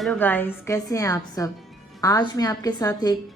Hello guys, कैसे हैं आप सब। आज मैं आपके साथ एक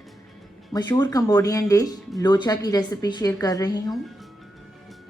मशहूर कंबोडियन डिश लोचा की रेसिपी शेयर कर रही हूँ।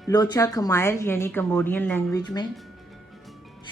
लोचा खमायर यानी कंबोडियन लैंग्वेज में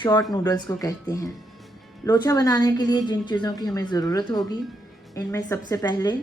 शॉर्ट नूडल्स को कहते हैं। लोचा बनाने के लिए जिन चीज़ों की हमें ज़रूरत होगी, इनमें सबसे पहले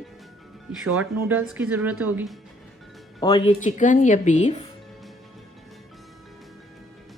शॉर्ट नूडल्स की ज़रूरत होगी और ये चिकन या बीफ।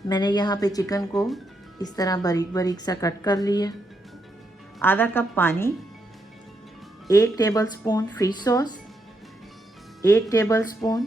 मैंने यहाँ पे चिकन को इस तरह बारीक बारीक सा कट कर लिया। आधा कप पानी, 1 tablespoon fish sauce, 1 tablespoon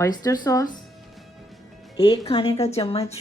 oyster sauce, 1 खाने का चम्मच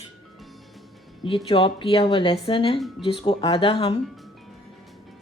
ये चॉप किया हुआ लहसुन है, जिसको आधा हम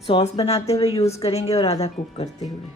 सॉस बनाते हुए यूज़ करेंगे और आधा कुक करते हुए।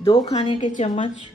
2 खाने के चम्मच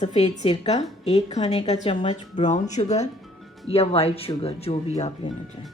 सफ़ेद सिरका, 1 खाने का चम्मच ब्राउन शुगर या वाइट शुगर, जो भी आप लेना चाहें।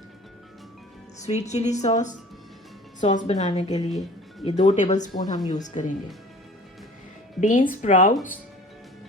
स्वीट चिली सॉस बनाने के लिए ये 2 टेबलस्पून हम यूज़ करेंगे। बीन स्प्राउट्स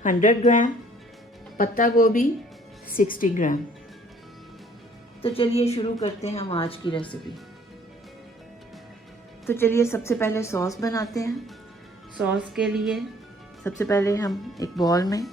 100 ग्राम, पत्ता गोभी 60 ग्राम। तो चलिए शुरू करते हैं हम आज की रेसिपी। तो चलिए सबसे पहले सॉस बनाते हैं। सॉस के लिए सबसे पहले हम एक बॉल में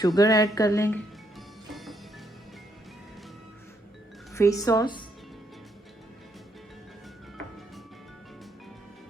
शुगर ऐड कर लेंगे, फिश सॉस,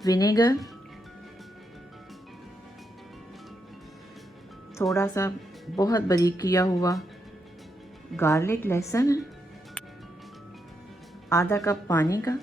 विनेगर, थोड़ा सा बहुत बारीक किया हुआ गार्लिक लहसुन, आधा कप पानी का,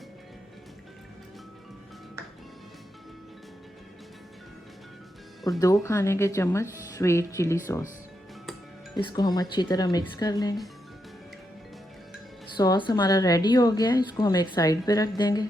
और 2 खाने के चम्मच स्वीट चिली सॉस। इसको हम अच्छी तरह मिक्स कर लेंगे। सॉस हमारा रेडी हो गया है, इसको हम एक साइड पे रख देंगे।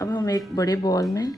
अब हम एक बड़े बॉल में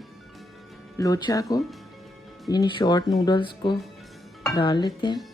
लोचा को यानी शॉर्ट नूडल्स को डाल लेते हैं।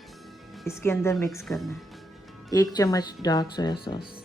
इसके अंदर मिक्स करना है 1 चम्मच डार्क सोया सॉस।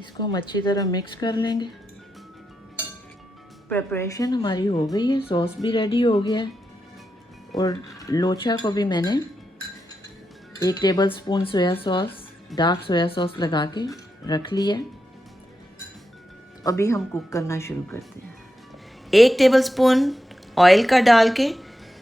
इसको हम अच्छी तरह मिक्स कर लेंगे। प्रिपरेशन हमारी हो गई है, सॉस भी रेडी हो गया है और लोचा को भी मैंने 1 tablespoon soya sauce, dark soya sauce लगा के रख लिया है। अभी हम कुक करना शुरू करते हैं। 1 टेबलस्पून ऑयल का डाल के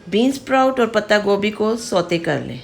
बीन स्प्राउट और पत्ता गोभी को सौते कर लें।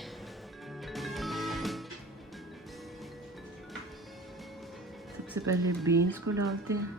सबसे पहले बीन्स को डालते हैं।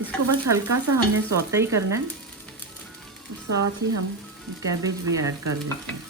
इसको बस हल्का सा हमने सौते ही करना है, साथ ही हम कैबेज भी ऐड कर लेते हैं।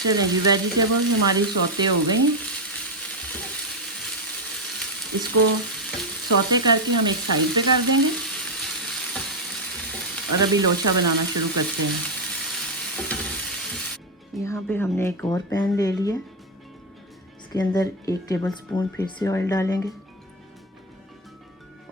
चलें जी, वेजिटेबल्स हमारी सौते हो गई। इसको सौते करके हम एक साइड पे कर देंगे और अभी लोचा बनाना शुरू करते हैं। यहाँ पे हमने एक और पैन ले लिया। इसके अंदर 1 टेबलस्पून फिर से ऑयल डालेंगे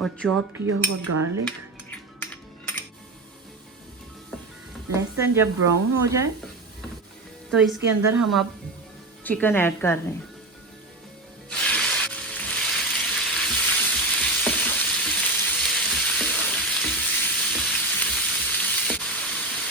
और चॉप किया हुआ गार्लिक, लहसुन जब ब्राउन हो जाए तो इसके अंदर हम अब चिकन ऐड कर रहे हैं।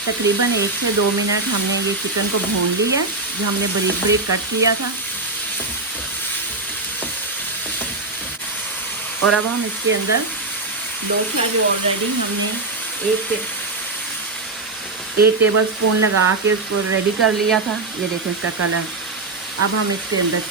तकरीबन 1 से 2 मिनट हमने ये चिकन को भून लिया है, जो हमने बारीक बारीक कट किया था। और अब हम इसके अंदर लोचा जो ऑलरेडी हमने 1 टेबलस्पून लगा के उसको रेडी कर लिया था, ये देखें इसका कलर, अब हम इसके अंदर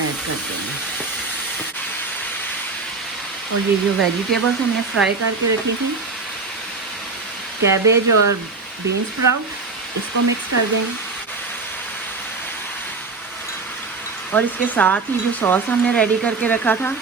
ऐड कर देंगे। और ये जो वेजिटेबल्स हमने फ्राई करके रखी थी, कैबेज और बीन स्प्राउट, इसको मिक्स कर देंगे। और इसके साथ ही जो सॉस हमने रेडी करके रखा था,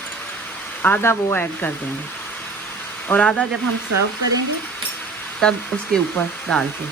आधा वो ऐड कर देंगे और आधा जब हम सर्व करेंगे तब उसके ऊपर डाल के।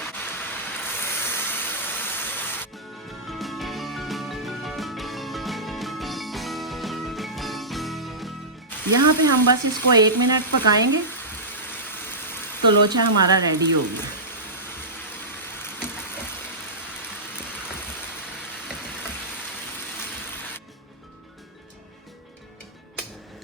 यहाँ पे हम बस इसको 1 मिनट पकाएंगे तो लोचा हमारा रेडी हो गया।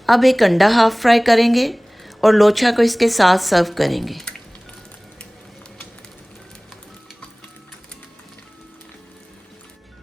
अब एक अंडा हाफ फ्राई करेंगे और लोचा को इसके साथ सर्व करेंगे।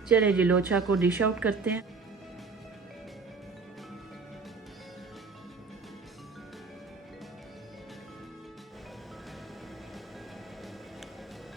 चलिए जी लोचा को डिश आउट करते हैं।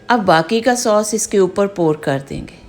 अब बाकी का सॉस इसके ऊपर पोर कर देंगे।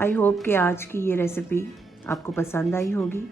आई होप कि आज की ये रेसिपी आपको पसंद आई होगी।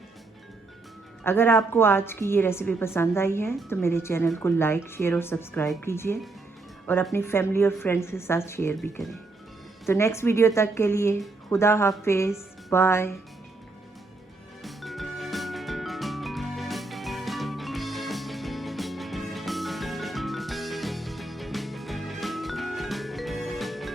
अगर आपको आज की ये रेसिपी पसंद आई है तो मेरे चैनल को लाइक, शेयर और सब्सक्राइब कीजिए और अपनी फैमिली और फ्रेंड्स के साथ शेयर भी करें। तो नेक्स्ट वीडियो तक के लिए खुदा हाफिज़, बाय।